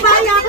bayan.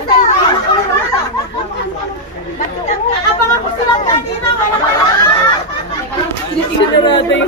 Abang ako sila kanina. Wala pala. Hindi na natin.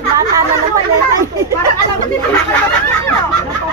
Bata na naman eh. Parang alam ko din.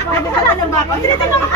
Pwede ka na ng bako. Hindi na naman.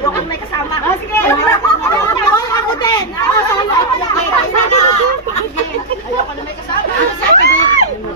Ayoko may kasama. Sige. Ako din. Ayoko na may kasama.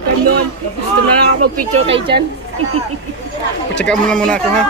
Ganon. Gusto na lang ako mag-picture kayo dyan. Patsaka muna ako ha.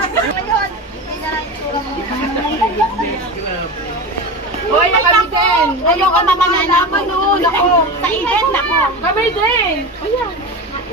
Hoy, kami din. Ayoko mamananaman noon. Ako. Sa event ako. Kami din.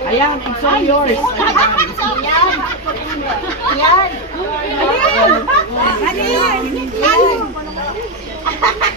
Ayan, it's all yours. Yan. Yan.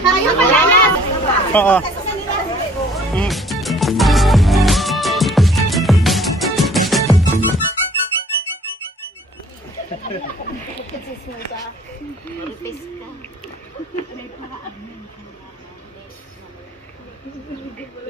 Tayo pa yan. Oo.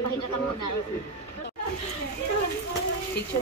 Pakita ka muna. Picture.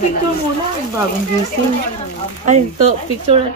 Picture muna. Bagong gising. Ay, ito, picture.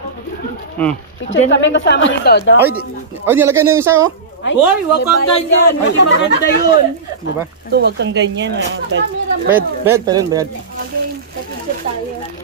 Picture kami kasama nito. Ay, nilagay na yung isa oh. Hoy, wag kang ganyan. Hindi maganda yun. Diba? Ito, wag kang ganyan ha. Bed, pa rin, bed.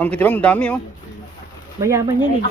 Ang kitibang dami oh. Mayaman yan eh.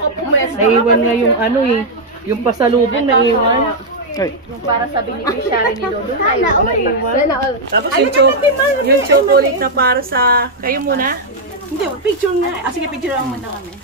Naiwan nga yung ano eh. Yung pasalubong naiwan. Ay. Para sa binibig siya rin ni Dodo. Naiwan. Tapos yung chocolate na para sa... Kayo muna? Hindi, picture nga. Sige, picture lang muna kami.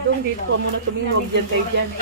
Doon, dito po muna tumingog dyan tayo dyan.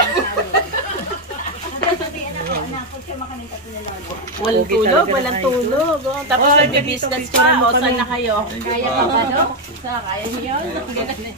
Walang tulog, walang tulog. Tapos nagbibiscuits ka mo. Saan na kayo? Kaya pa ba, no? Kaya niyo yun?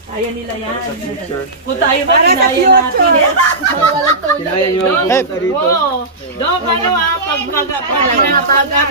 Kaya nila yan. Kung tayo ba, kinaya natin. Walang tulog. Kinaya niyo ang punta rito. Dok, ano pag ano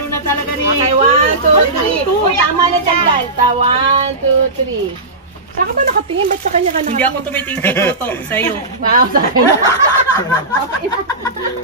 na talaga rin. Okay, 1, 2, 3. Uy, tama na dyan, Dal. 1, 2, 3. Saan ka ba nakatingin? Ba't sa kanya ka Hindi ako tumitingin kay Toto, sa'yo. Wow, sa'yo.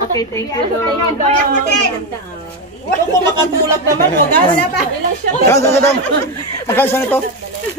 Okay, thank you, Dok. Ito ko makatulak naman. Wala ba? Magkano ito?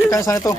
Magkano ito?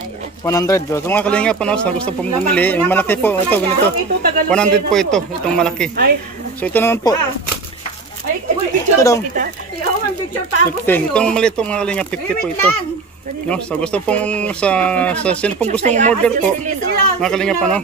100. So mga kalingap ano, sa gusto pong bumili, yung malaki po, ito, ganito. 100 po ito, itong malaki. So ito naman po. Ito daw. 50. Itong maliit po mga kalingap, 50 po ito. No, so gusto pong sa sino pong gusto mong order po, mga kalingap ano,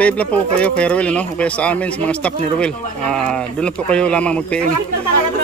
pay lang po kayo kay Ruel, no? O kaya sa amin, sa mga staff ni Ruel. Doon lang po kayo lamang mag-PM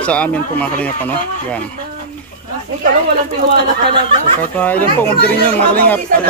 sa amin po mga kalingap ano. Yan. Ikaw walang tiwala talaga. So kahit ilan po orderin yun mga kalingap at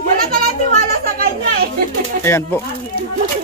Wala ka lang tiwala sa kanya eh. ayan po.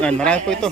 Ayan, marami po ito.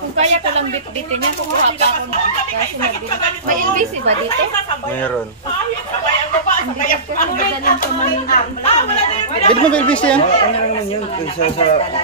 Kung kaya ko lang bit-bitin niya, kukuha pa ako. Kasi may LBC ba dito? Meron. Kasi madaling sa Manila. Pwede mo ba-LBC yan? Ano lang naman yun? Sa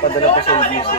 padala pa sa LBC.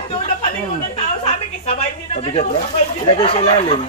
Mabigat ba? Ilagay sa ilalim.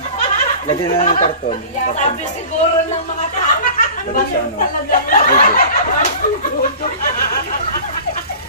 Lagay na ng karton. Sabi siguro ng mga tao. Lagay sa ano.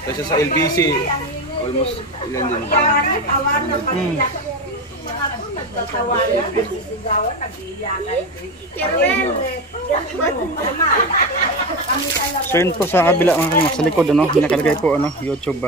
Kasi sa LBC, almost ilan din. So yun po sa kabila mga kalingap, sa likod ano, nakalagay po ano, YouTube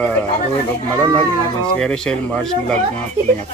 Ruel of Malalag, si Rachel Mars Vlog mga kalingap.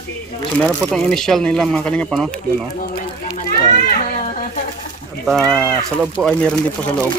So meron po itong initial nila mga kalingap ano, yun o. At sa loob po ay meron din po sa loob.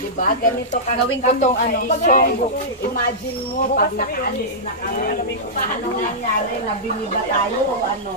Diba? Ganito ka. Gawin ko tong ano, Songbok. Imagine mo, pag nakaalis na kami, paano nangyari? Nabili ba tayo o ano?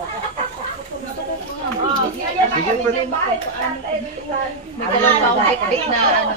Sige po. may dalawang bit na ano,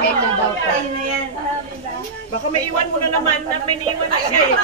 echo daw po. Baka may iwan mo na naman na may niiwan na siya eh.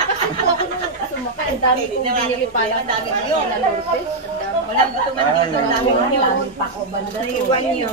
Sumakay, ang dami kong binili pa lang dami yun, na Lourdes. Walang gusto man dito. Ang dami nyo. Pako banda. Iwan niyo.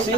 Sudaksi.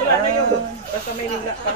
Ano yun? Basta may nila ka.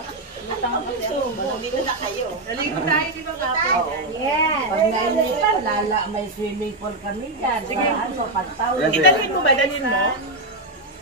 Yes. Pag nainitan, lala, may swimming pool kami dyan. Sige. Ano, pagtaw. Idalhin mo ba? Dalhin mo?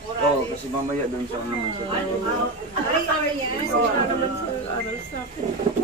Oo, kasi mamaya doon sa naman sa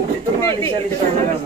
Ito mga lisa-lisa na lang.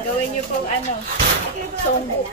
Gawin nyo pong ano, songbok.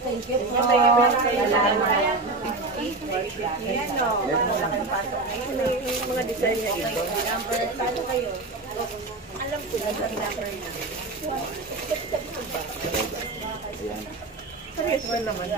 Thank you po. Mga design niya ito. Serious ba naman?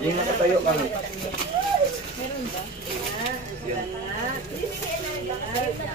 Yung nakatayo kami.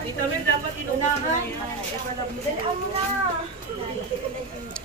Dito rin dapat inunahan.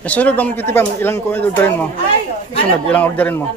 Sunod naman kita ba? Ilang orderin mo? Sunod, ilang orderin mo?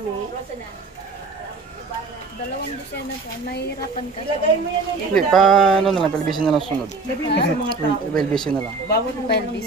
2 dosena pa, mahihirapan ka. Hindi, paano na lang, pelbisin na lang sunod. Pelbisin na lang. Pelvis.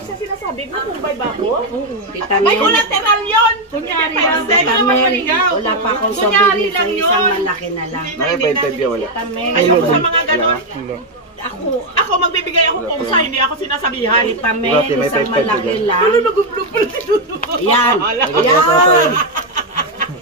Sa sinasabi mo kung may bako? May collateral yun! Kunyari lang. Wala pa akong sobrang isang malaki na lang. Nakipag-interview wala. Ayoko sa mga ganon. Wala. Ako magbibigay ako kung sa hindi ako sinasabihan. Tame, Dati may isang 5-5 malaki dyan. lang. Nagublob pala si Dudu. Yan. Yan.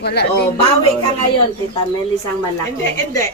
Wala Oh, din. bawi ka ngayon, Tita Mel, isang malaki. Hindi.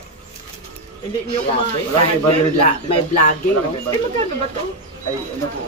Hindi niyo kumain. Wala kang iba rin dyan. May vlogging. Oh. Magkano ba to? Ay, ano po?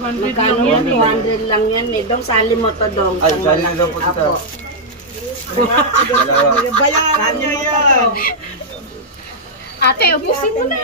Magkano yan? 200 lang yan eh. Dong, sali mo to, Dong. Ay, Isang sali malaki. daw po kita. Apo. Bayaran niya yan. Ate, ubusin mo na.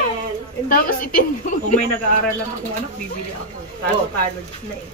Tapos itin mo. Kung may nag-aaral lang akong anak, bibili ako. Kaso college na eh.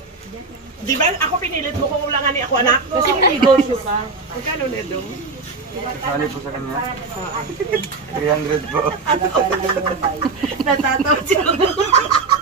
Di ba ako pinilit mo kung wala nga ni ako anak? Kasi may negosyo ka. Magkano na doon? Sali po sa kanya. 300 po. Natataw siya.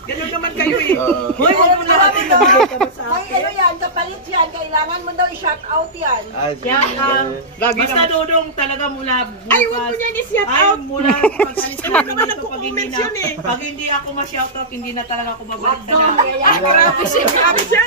Ganun naman kayo eh. Hoy, wag mo lahat yung nabigay ka ba sa Ay, ano yan, kapalit yan, kailangan mo daw i-shout out yan. Ay, Kaya basta Dodong talaga mula bukas. Ay, huwag mo niyan i-shout out. Ay, mula pag-alis namin dito, pag hindi ako ma-shout out, hindi na talaga ako babalik na. Ay, grabe siya. Grabe siya.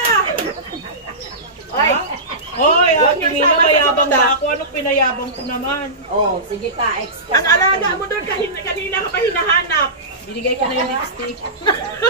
Hoy, hindi na mayabang ba ako? Anong pinayabang ko naman? Oh, sige ta, extra. Ang alaga mo doon, kanina ka pa hinahanap. Binigay ko na yung lipstick.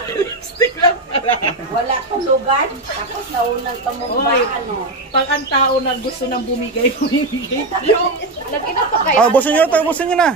Lipstick lang pala. Wala tulugan. Tapos naunang tumumba, ano. Pag ang tao na gusto nang bumigay, bumibigay. Yung Nag-inom pa kayo. Ah, busin nyo ito, busin nyo na.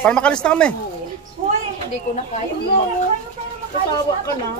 Para makalis na kami. Hindi ko na kaya. kasawa ka na.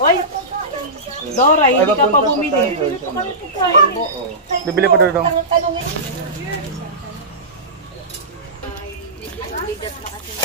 Oy, Dora, hindi ka pa bumili. Bibili pa doon.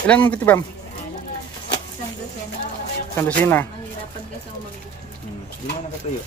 Ilan mong kitibam? Isang dosena. Isang dosina. Mahirapan kasi ako mag-gusto. Di mo nakatayo.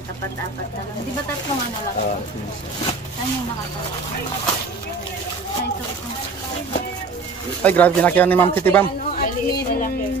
Tapat-tapat na lang. Di ba tatlong ano lang? Saan yung nakatawa? Ito. Ay, grabe, pinakihan ni Ma'am Kitibam. Admin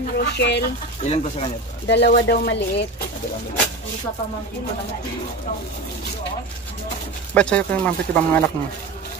Rochelle. Ilan pa sa kanya? Dalawa daw maliit. Hindi ka pa mag-gusto lang. Ba't sa'yo kayo Ma'am Kitibam mga anak mo?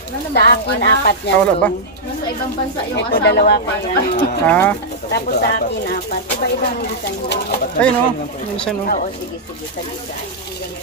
Sa akin, apat yan. Ah, wala ba? Nasa ibang bansa yung Ito, asawa dalawa ko. pa yan. Ah, Tapos sa akin, apat. Iba-ibang design daw. ayun o. Minsan o. Oo, sige, sa design.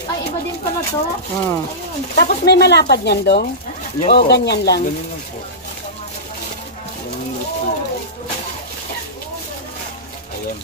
Ay, iba din pala to. Tapos may malapad niyan, Dong? Yan O, po. ganyan lang. Ganyan lang po. Ganyan lang po. Ayan.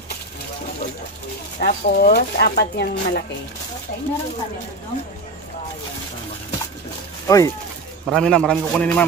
Tapos, apat niyang malaki. Meron pa rin doon. Oy, marami kukunin ni Ma'am.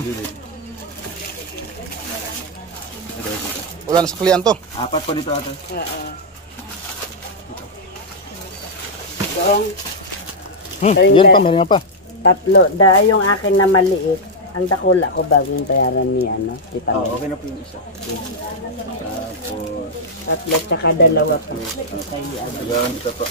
Wala na sa kliyan to. Apat po dito ata. Oo. Dong, Yun pa, meron pa. tatlo. Yung akin na maliit. Ang dakula ko bagong bayaran ni ano, Tita Mel. Okay na po yung isa. Tapos, Tatlo tsaka dalawa po. Okay, ano. ayan, ito po.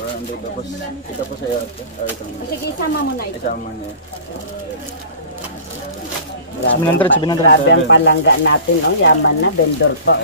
400, tapos, ito po sa iyo. Sige, isama mo na ito. Isama niya. Grabe, 700. grabe ang palangga natin, oh. Yaman na, vendor po.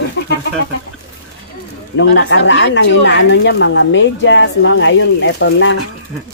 Nung nakaraan, ang inaano niya, mga medyas, mga ngayon, eto na.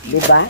Di ba?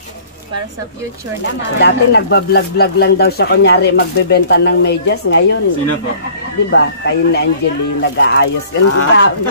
Para sa future naman. Dati nagbablog-vlog lang daw siya, kunyari magbebenta ng medyas. Ngayon, Sino po? di ba? Kayo ni Angeli yung nag-aayos. Ang dami.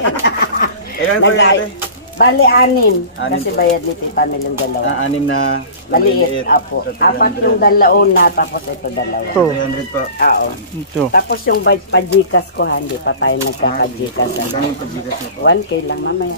Ilan po yun? Bale, 6. Anim Kasi po. bayad ni Tita Mel yung dalawa. 6 na Maliit, apo. Sa 4 300. yung dalauna, tapos ito dalawa. Ito. 300 po. Oo. Ito. Tapos yung pajikas ko, hindi pa tayo nagkakajikas. Kano yung pagbigas niyo po? 1K lang mamaya.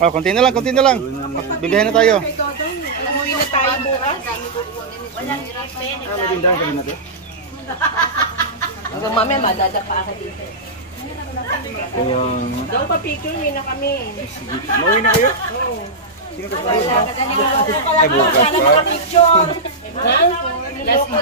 Oh, konti na lang. Bibihin na tayo. Umuwi na tayo bukas. Magandang gawin natin. Hanggang mamaya, madadapa ako dito. Ayun. Daw pa picture, hindi na kami. Mauwi na kayo? Sino ka sa Ay, bukas pa.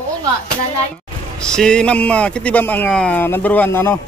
Oo nga, lalay. Si Ma'am Kitty Bam ang number 1 ano?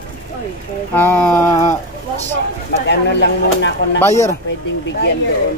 Mag-ano lang muna ako na Buyer. pwedeng bigyan doon.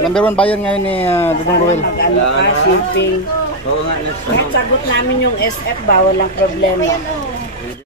Number 1 buyer ngayon ni Dudong Ruel. Mag-ano ka, shipping. Oo nga, next Kahit sagot namin yung SF ba, walang problema.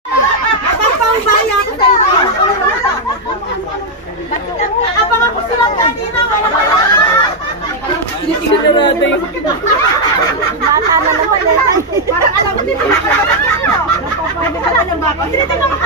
Abang pang bayan ko tayo. Abang ako silang kanina. Sinarado yung Bata na naman eh. Parang alam ko din pinakabalik nyo. Pwede ka lang baka. Tinitingnan mo.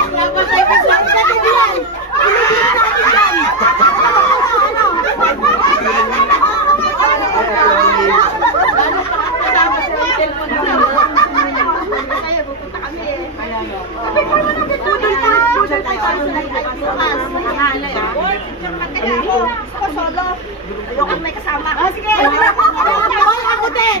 Ayoko may kasama. Oh, sige. Ako din.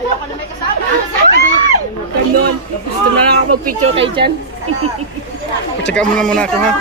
Ayoko na may kasama. Ganon. Gusto na lang ako mag-picture kayo dyan. Pagtsaga muna ako ha.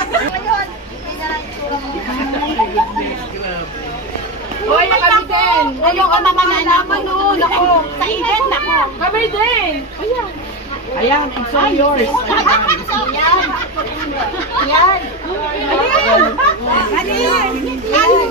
Hoy, kami din. Ayoko mamangalaman noon. Ako. Sa event ako. Kami din. Ayan, it's all yours. Yan. Yan. Yan.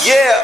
Yeah.